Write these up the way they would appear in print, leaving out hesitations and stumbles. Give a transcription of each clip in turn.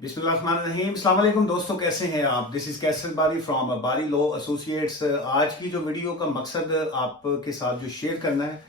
बिस्मिल्लाहिर्रहमानिर्रहीम। अस्सलाम वालेकुम दोस्तों, कैसे हैं आप? दिस इज कैसर बारी फ्रॉम बारी लॉ एसोसिएट्स। आज की जो वीडियो का मकसद आपके साथ जो शेयर करना है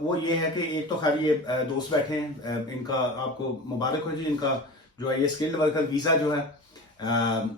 वो ये है कि एक तो खैर ये दोस्त बैठे हैं, इनका आपको मुबारक हो जी। इनका जो है ये स्किल्ड वर्कर वीज़ा जो है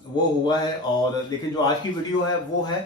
वो हुआ है। और लेकिन जो आज की वीडियो है वो है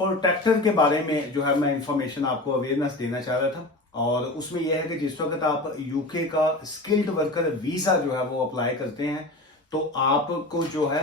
प्रोटेक्टर के बारे में, जो है मैं इंफॉर्मेशन आपको अवेयरनेस देना चाह रहा था। और उसमें यह है कि जिस वक्त आप यूके का स्किल्ड वर्कर वीज़ा जो है वो अप्लाई करते हैं, तो आपको जो है,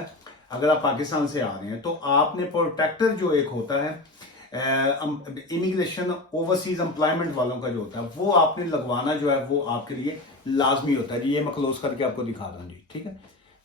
अगर आप पाकिस्तान से आ रहे हैं तो आपने प्रोटेक्टर जो एक होता है इमिग्रेशन ओवरसीज एम्प्लॉयमेंट वालों का जो होता है वो आपने लगवाना जो है वो आपके लिए लाजमी होता है जी। ये मैं क्लोज करके आपको दिखा रहा हूँ जी, ठीक है।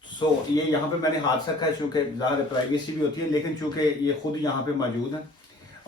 सो ये यहाँ पे मैंने हाथ रखा है, चूंकि ज़्यादा प्राइवेसी भी होती है, लेकिन चूंकि ये खुद यहाँ पे मौजूद है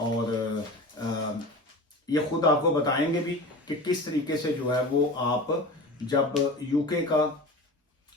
और ये खुद आपको बताएंगे भी कि किस तरीके से जो है वो आप जब यूके का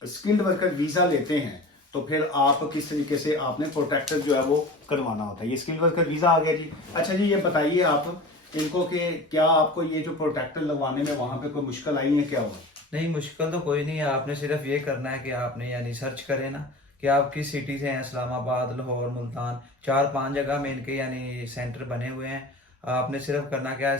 स्किल्ड वर्कर वीज़ा लेते हैं तो फिर आप किस तरीके से आपने प्रोटेक्टर जो है वो करवाना होता है। ये स्किल्ड वर्कर वीज़ा आ गया जी। अच्छा जी, ये बताइए आप इनको कि क्या आपको ये जो प्रोटेक्टर लगवाने में वहाँ पे कोई मुश्किल आई है, क्या हुआ? नहीं, मुश्किल तो कोई नहीं है। आपने सिर्फ ये करना है कि आपने यानी सर्च करें ना कि आप किस सिटी से हैं। इस्लामाबाद, लाहौर, मुल्तान, 4-5 जगह में इनके यानी सेंटर बने हुए हैं। आपने सिर्फ करना क्या है,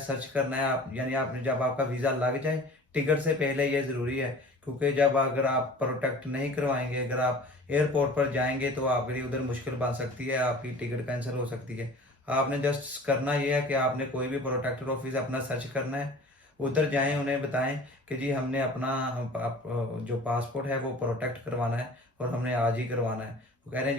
सर्च करना है। आप यानी आपने जब आपका वीज़ा लग जाए, टिकट से पहले ये ज़रूरी है, क्योंकि जब अगर आप प्रोटेक्ट नहीं करवाएंगे, अगर आप एयरपोर्ट पर जाएंगे तो आपके लिए उधर मुश्किल बन सकती है, आपकी टिकट कैंसिल हो सकती है। आपने जस्ट करना ये है कि आपने कोई भी प्रोटेक्टर ऑफिस अपना सर्च करना है, उधर जाएं, उन्हें बताएं कि जी हमने अपना जो पासपोर्ट है वो प्रोटेक्ट करवाना है और हमने आज ही करवाना है। वो कह रहे हैं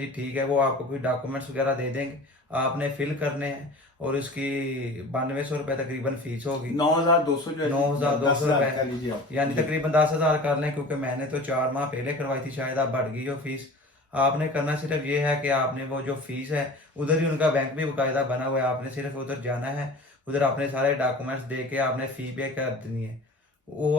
जी ठीक है, वो आपको कोई डॉक्यूमेंट्स वगैरह दे देंगे, आपने फिल करने हैं और उसकी 9200 रुपये तकरीबन फीस होगी। 9,200 जो है नौ जी, हजार दो दस सौ हजार रुपये कह लीजिए आप यानी जी। तकरीबन 10,000 कर लें, क्योंकि मैंने तो 4 माह पहले करवाई थी, शायद अब बढ़ गई हो फीस। आपने करना सिर्फ ये है कि आपने वो जो फीस है, उधर ही उनका बैंक भी बाकायदा बना हुआ है, आपने सिर्फ उधर जाना है, उधर अपने सारे डॉक्यूमेंट्स दे के आपने फ़ी पे कर देनी है। वो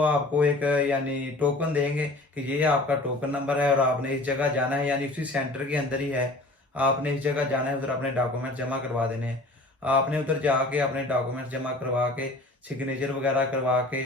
आपको एक यानी टोकन देंगे कि ये आपका टोकन नंबर है और आपने इस जगह जाना है, यानी उसी सेंटर के अंदर ही है, आपने इस जगह जाना है, उधर अपने डॉक्यूमेंट जमा करवा देने हैं। आपने उधर जाके अपने डॉक्यूमेंट जमा करवा के, सिग्नेचर वगैरह करवा के,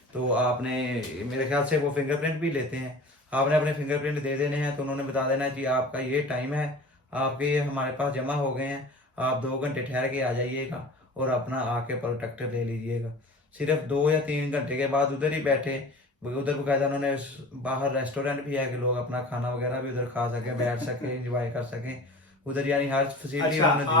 तो आपने, मेरे ख्याल से वो फिंगरप्रिंट भी लेते हैं, आपने अपने फिंगरप्रिंट दे देने हैं, तो उन्होंने बता देना है जी आपका ये टाइम है, आपके ये हमारे पास जमा हो गए हैं, आप 2 घंटे ठहर के आ जाइएगा और अपना आके प्रोटेक्टर ले लीजिएगा। सिर्फ 2 या 3 घंटे के बाद उधर ही बैठे, उधर बकायदा उन्होंने बाहर रेस्टोरेंट भी है कि लोग अपना खाना वगैरह भी उधर खा सकें, बैठ सकें, एंजॉय कर सकें, उधर यानी हर फैसिलिटी अच्छा, उन्होंने दी है।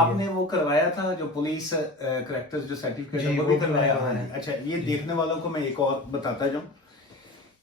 आपने वो करवाया था जो पुलिस करेक्टर्स जो सर्टिफिकेट है जी वो वो भी भी मैंने करवाया? हाँ करवाया जी। है। अच्छा, ये जी देखने वालों को मैं एक और बताता जाऊं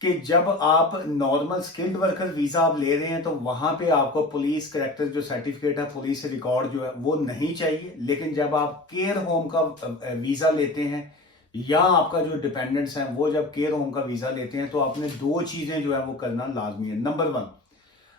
कि जब आप नॉर्मल स्किल्ड वर्कर वीजा आप ले रहे हैं तो वहां पे आपको पुलिस करेक्टर जो सर्टिफिकेट है, पुलिस रिकॉर्ड जो है वो नहीं चाहिए। लेकिन जब आप केयर होम का वीजा लेते हैं या आपका जो डिपेंडेंट्स हैं वो जब केयर होम का वीजा लेते हैं तो आपने दो चीजें जो है वो करना लाजमी है। नंबर वन,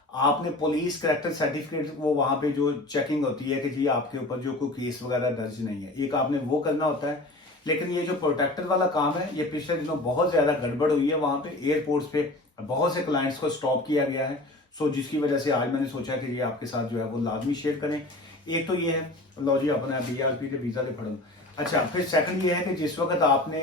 आपने पुलिस करेक्टर सर्टिफिकेट, वो वहां पे जो चेकिंग होती है कि जी आपके ऊपर जो कोई केस वगैरह दर्ज नहीं है, एक आपने वो करना होता है। लेकिन ये जो प्रोटेक्टर वाला काम है ये पिछले दिनों बहुत ज्यादा गड़बड़ हुई है वहां पे एयरपोर्ट्स पे, बहुत से क्लाइंट्स को स्टॉप किया गया है। सो जिसकी वजह से आज मैंने सोचा कि ये आपके साथ जो है वो लाजमी शेयर करें। एक तो ये है, लो जी अपना BRP के वीजा ले फड़ो। अच्छा, फिर सेकंड ये है कि जिस वक्त आपने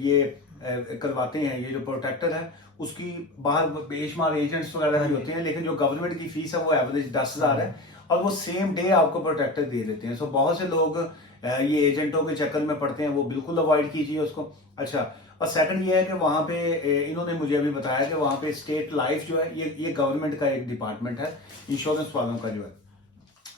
ये करवाते हैं, ये जो प्रोटेक्टर है उसकी बाहर बेशुमार एजेंट्स वगैरह हाँ भी जी होते हैं, लेकिन जो गवर्नमेंट की फीस है वो एवरेज 10,000 हाँ है और वो सेम डे आपको प्रोटेक्टर दे देते हैं। सो बहुत से लोग ये एजेंटों के चक्कर में पड़ते हैं, वो बिल्कुल अवॉइड कीजिए उसको। अच्छा, और सेकंड ये है कि वहां पे इन्होंने मुझे अभी बताया कि वहां पे स्टेट लाइफ जो है ये गवर्नमेंट का एक डिपार्टमेंट है इंश्योरेंस वालों का जो है।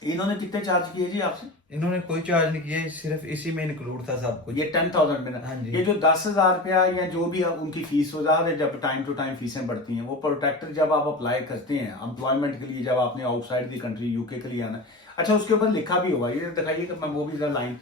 इन्होंने कितने चार्ज किए जी आपसे? इन्होंने कोई चार्ज नहीं किया, सिर्फ इसी में इंक्लूड था सब कुछ। ये 10,000 में ना, हाँ जी ये जो 10,000 रुपया या जो भी उनकी फीस हो जाती है, जब टाइम टू टाइम फीसें बढ़ती हैं, वो प्रोटेक्टर जब आप अप्लाई करते हैं एम्प्लॉयमेंट के लिए, जब आपने आउटसाइड दी कंट्री यूके के लिए आना है। अच्छा, उसके ऊपर लिखा भी होगा, ये दिखाइए कि मैं वो भी जरा लाइन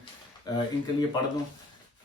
इनके लिए पढ़ दूं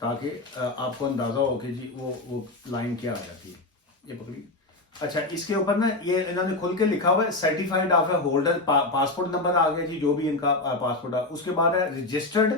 ताकि आपको अंदाजा हो कि जी वो लाइन क्या आ जाती है। ये पकड़िए। अच्छा, इसके ऊपर ना ये इन्होंने खुल के लिखा हुआ है certified of a holder, passport number आ गया जी, जो भी इनका पासपोर्ट है। उसके बाद है registered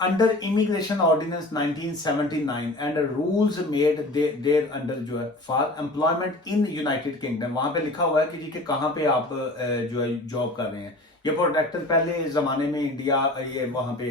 under immigration ordinance 1979 and rules made thereunder जो है for employment in United Kingdom. वहां पे लिखा हुआ है कि जी कि कहाँ पे आप जो है जॉब कर रहे हैं। ये प्रोटेक्टर पहले जमाने में इंडिया, ये वहां पे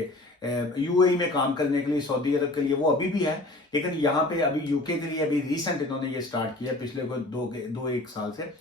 यूएई में काम करने के लिए, सऊदी अरब के लिए, वो अभी भी है, लेकिन यहाँ पे अभी यूके के लिए अभी रिसेंट इन्होंने ये स्टार्ट किया पिछले कोई दो एक साल से।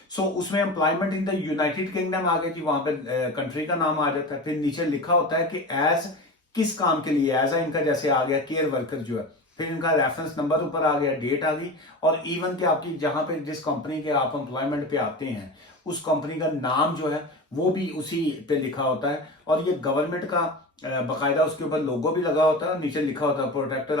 सो उसमें employment in the United Kingdom आ गया जी, वहां पे कंट्री का नाम आ जाता है, फिर नीचे लिखा होता है कि एज किस काम के लिए, एज इनका जैसे आ गया केयर वर्कर जो है, फिर इनका रेफरेंस नंबर ऊपर आ गया, डेट आ गई, और इवन के आपकी जहां पे जिस कंपनी के आप एम्प्लॉयमेंट पे आते हैं उस कंपनी का नाम जो है वो भी उसी पे लिखा होता है, और ये गवर्नमेंट का बाकायदा उसके ऊपर लोगो भी लगा होता है, नीचे लिखा होता है प्रोटेक्टर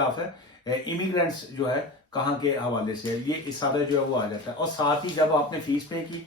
ऑफ इमिग्रेंट्स जो है कहाँ के हवाले से, ये सारा जो है वो आ जाता है। और साथ ही जब आपने फीस पे की,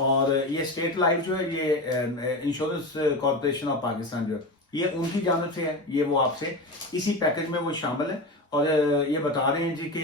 और ये स्टेट लाइफ जो है, ये इंश्योरेंस कॉर्पोरेशन ऑफ पाकिस्तान जो है, ये उनकी जानब से है, ये वो आपसे इसी पैकेज में वो शामिल है। और ये बता रहे हैं जी कि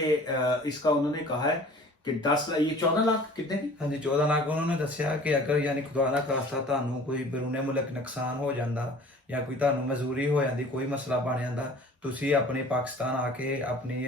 इसका उन्होंने कहा है कि 10 लाख, ये 14 लाख कितने की? हाँ जी 14 लाख उन्होंने दस्या कि अगर यानी खुदा ना खास्ता ਤੁਹਾਨੂੰ ਕੋਈ ਬਰੂਨੇ ਮੁਲਕ ਨੁਕਸਾਨ ਹੋ ਜਾਂਦਾ ਜਾਂ ਕੋਈ ਤੁਹਾਨੂੰ ਮਜ਼ਦੂਰੀ ਹੋ ਜਾਂਦੀ, ਕੋਈ ਮਸਲਾ ਬਣ ਜਾਂਦਾ, ਤੁਸੀਂ ਆਪਣੇ ਪਾਕਿਸਤਾਨ ਆ ਕੇ ਆਪਣੀ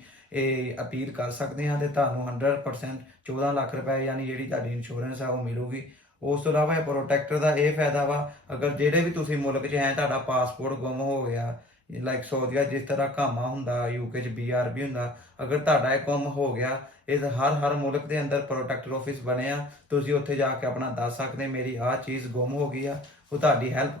ਇਹ ਅਪੀਲ ਕਰ ਸਕਦੇ ਹਾਂ ਤੇ ਤੁਹਾਨੂੰ 100% 14 ਲੱਖ ਰੁਪਏ ਯਾਨੀ ਜਿਹੜੀ ਤੁਹਾਡੀ ਇੰਸ਼ੋਰੈਂਸ ਆ ਉਹ ਮਿਲੂਗੀ। ਉਸ ਤੋਂ ਇਲਾਵਾ ਇਹ ਪ੍ਰੋਟੈਕਟਰ ਦਾ ਇਹ ਫਾਇਦਾ ਵਾ, ਅਗਰ ਜਿਹੜੇ ਵੀ ਤੁਸੀਂ ਮੁਲਕ 'ਚ ਹੈ ਤੁਹਾਡਾ ਪਾਸਪੋਰਟ ਗੁੰਮ ਹੋ ਗਿਆ, ਲਾਈਕ ਸਊਦੀਆ ਜਿਸ ਤਰ੍ਹਾਂ ਕਾਮਾ ਹੁੰਦਾ, ਯੂਕੇ 'ਚ BRB ਹੁੰਦਾ, ਅਗਰ ਤੁਹਾਡਾ ਇਹ ਗੁੰਮ ਹੋ ਗਿਆ, ਇਹ ਹਰ ਮੁਲਕ ਦੇ ਅੰਦਰ ਪ੍ਰੋਟੈਕਟਰ ਆਫਿਸ ਬਣੇ ਆ, ਤੁਸੀਂ ਉੱਥੇ ਜਾ ਕੇ ਆਪਣਾ ਦੱਸ ਸਕਦੇ ਮੇਰੀ ਆਹ ਚੀਜ਼ ਗੁੰਮ ਹੋ ਗਈ ਆ, ਉਹ ਤੁਹਾਡੀ ਹੈਲਪ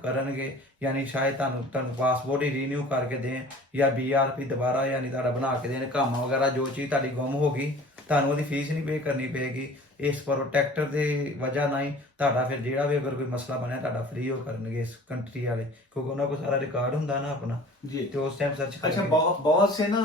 ਕਰਨਗੇ, ਯਾਨੀ ਸ਼ਾਇਦ ਤੁਹਾਨੂੰ ਪਾਸਪੋਰਟ ਹੀ ਰੀਨਿਊ ਕਰਕੇ ਦੇਣ ਜਾਂ BRP ਦੁਬਾਰਾ ਯਾਨੀ ਤੁਹਾਡਾ ਬਣਾ ਕੇ ਦੇਣ, ਕਾਮਾ ਵਗੈਰਾ ਜੋ ਚੀਜ਼ ਤੁਹਾਡੀ ਗੁੰਮ ਹੋ ਗਈ ਤੁਹਾਨੂੰ ਉਹਦੀ ਫੀਸ ਨਹੀਂ ਪੇ ਕਰਨੀ ਪਏਗੀ। ਇਸ ਪ੍ਰੋਟੈਕਟਰ ਦੀ ਵਜ੍ਹਾ ਨਾਲ ਹੀ ਤੁਹਾਡਾ ਫਿਰ ਜਿਹੜਾ ਵੀ ਅਗਰ ਕੋਈ ਮਸਲਾ ਬਣਿਆ ਤੁਹਾਡਾ ਫ੍ਰੀ ਉਹ ਕਰਨਗੇ ਇਸ ਕੰਟਰੀ ਵਾਲੇ, क्योंकि ਉਹਨਾਂ ਕੋਲ ਸਾਰਾ ਰਿਕਾर्ड ਹੁੰਦਾ ना अपना जी। तो उस टाइम सर्च अच्छा, बहुत से ना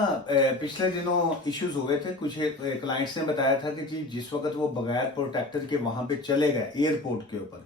पिछले दिनों इश्यूज हुए थे, कुछ क्लाइंट्स ने बताया था कि जी जिस वक्त वो बगैर प्रोटेक्टर के वहां पे चले गए एयरपोर्ट के ऊपर,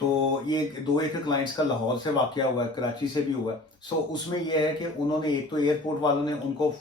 तो ये एक क्लाइंट्स का लाहौर से वाकया हुआ है, कराची से भी हुआ है। सो उसमें यह है कि उन्होंने एक तो एयरपोर्ट वालों ने उनको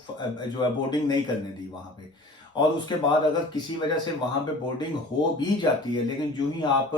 जो है बोर्डिंग नहीं करने दी वहां पे, और उसके बाद अगर किसी वजह से वहां पे बोर्डिंग हो भी जाती है, लेकिन जो ही आप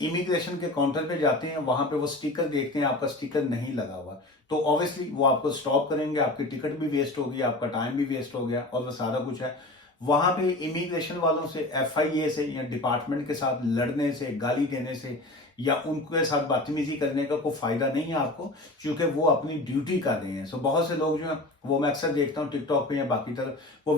इमिग्रेशन के काउंटर पे जाते हैं वहां पे वो स्टिकर देखते हैं, आपका स्टिकर नहीं लगा हुआ, तो ऑब्वियसली वो आपको स्टॉप करेंगे, आपकी टिकट भी वेस्ट होगी, आपका टाइम भी वेस्ट हो गया, और वो सारा कुछ है। वहां पे इमिग्रेशन वालों से, FIA से या डिपार्टमेंट के साथ लड़ने से, गाली देने से या उनके साथ बदतमीजी करने का कोई फायदा नहीं है आपको, क्योंकि वो अपनी ड्यूटी कर रहे हैं। सो बहुत से लोग जो हैं वो मैं अक्सर देखता हूँ टिकटॉक पे या बाकी तरफ, वो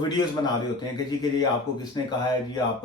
वीडियोस बना रहे होते हैं कि जी आपको किसने कहा है जी आप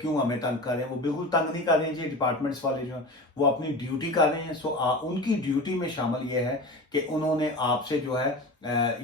क्यों हमें तंग कर रहे हैं। वो बिल्कुल तंग नहीं कर रहे हैं जी, डिपार्टमेंट्स वाले जो हैं वो अपनी ड्यूटी कर रहे हैं। सो उनकी ड्यूटी में शामिल ये है कि उन्होंने आपसे जो है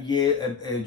ये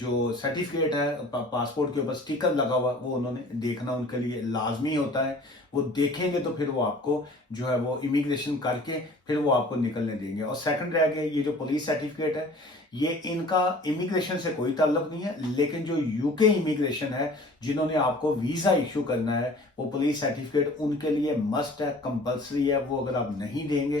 जो सर्टिफिकेट है पासपोर्ट के ऊपर स्टिकर लगा हुआ वो उन्होंने देखना उनके लिए लाजमी होता है। वो देखेंगे तो फिर वो आपको जो है वो इमिग्रेशन करके फिर वो आपको निकलने देंगे। और सेकंड रह गया ये जो पुलिस सर्टिफिकेट है, ये इनका इमिग्रेशन से कोई ताल्लुक नहीं है, लेकिन जो यूके इमिग्रेशन है जिन्होंने आपको वीजा इशू करना है वो पुलिस सर्टिफिकेट उनके लिए मस्ट है, कंपलसरी है। वो अगर आप नहीं देंगे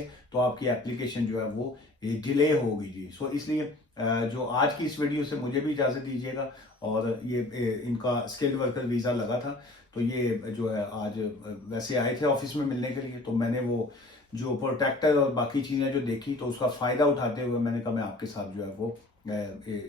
तो आपकी एप्लीकेशन जो है वो डिले होगी जी। सो इसलिए जो आज की इस वीडियो से मुझे भी इजाजत दीजिएगा। और ये इनका स्किल्ड वर्कर वीजा लगा था, तो ये जो है आज वैसे आए थे ऑफिस में मिलने के लिए, तो मैंने वो जो प्रोटेक्टर और बाकी चीजें जो देखी तो उसका फायदा उठाते हुए मैंने कहा मैं आपके साथ जो है वो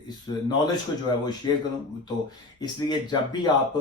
इस नॉलेज को जो है वो शेयर करूं। तो इसलिए जब भी आप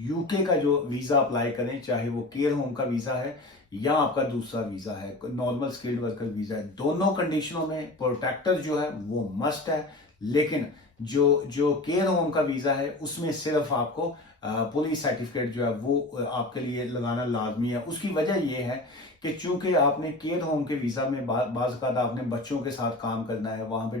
यूके का जो वीजा अप्लाई करें, चाहे वो केयर होम का वीजा है या आपका दूसरा वीजा है, नॉर्मल स्किल्ड वर्कर वीजा है, दोनों कंडीशनों में प्रोटेक्टर जो है वो मस्ट है। लेकिन जो केयर होम का वीजा है उसमें सिर्फ आपको पुलिस सर्टिफिकेट जो है वो आपके लिए लगाना लाजमी है। उसकी वजह यह है कि चूंकि आपने केयर होम के वीजा में बाज़ आपने बच्चों के साथ काम करना है, वहां पे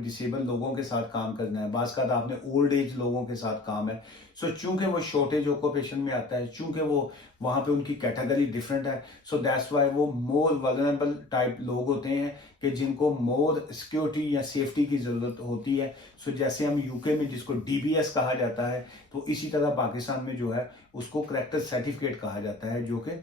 डिसेबल लोगों के साथ काम करना है, बाज़ आपने ओल्ड एज लोगों के साथ काम है। सो चूंकि वो शॉर्टेज ऑक्यूपेशन में आता है, चूंकि वो वहां पे उनकी कैटेगरी डिफरेंट है, सो दैट्स वाई वो मोर वल्नरेबल टाइप लोग होते हैं कि जिनको मोर सिक्योरिटी या सेफ्टी की जरूरत होती है। सो जैसे हम यूके में जिसको DBS कहा जाता है, तो इसी तरह पाकिस्तान में जो है उसको करेक्टर सर्टिफिकेट कहा जाता है, जो कि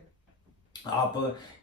आप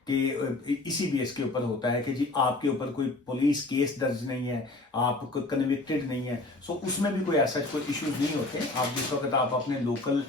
के इसी बेस के ऊपर होता है कि जी आपके ऊपर कोई पुलिस केस दर्ज नहीं है, आप कन्विक्टेड नहीं है। सो उसमें भी कोई ऐसा कोई इश्यूज नहीं होते। आप जिस वक्त आप अपने लोकल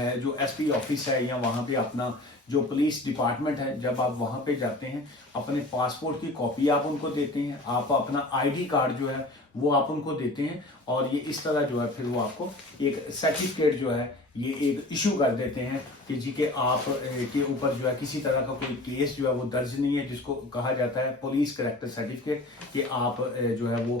जो SP ऑफिस है या वहाँ पे अपना जो पुलिस डिपार्टमेंट है, जब आप वहाँ पे जाते हैं अपने पासपोर्ट की कॉपी आप उनको देते हैं, आप अपना ID कार्ड जो है वो आप उनको देते हैं, और ये इस तरह जो है फिर वो आपको एक सर्टिफिकेट जो है ये एक इशू कर देते हैं कि जी के आप के ऊपर जो है किसी तरह का कोई केस जो है वो दर्ज नहीं है, जिसको कहा जाता है पुलिस करैक्टर सर्टिफिकेट, कि आप जो है वो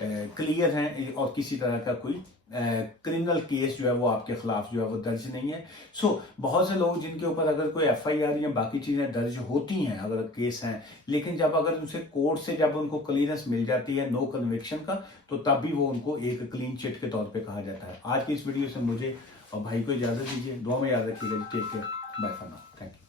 क्लियर हैं और किसी तरह का कोई क्रिमिनल केस जो है वो आपके खिलाफ जो है वो दर्ज नहीं है। सो बहुत से लोग जिनके ऊपर अगर कोई एफआईआर या बाकी चीजें दर्ज होती हैं, अगर केस हैं, लेकिन जब अगर उनसे कोर्ट से जब उनको क्लियरेंस मिल जाती है नो कन्विक्शन का, तो तब भी वो उनको एक क्लीन चिट के तौर पे कहा जाता है। आज की इस वीडियो से मुझे और भाई को इजाजत दीजिए, दुआ में याद रखिएगा। Take care, bye for now, thank you.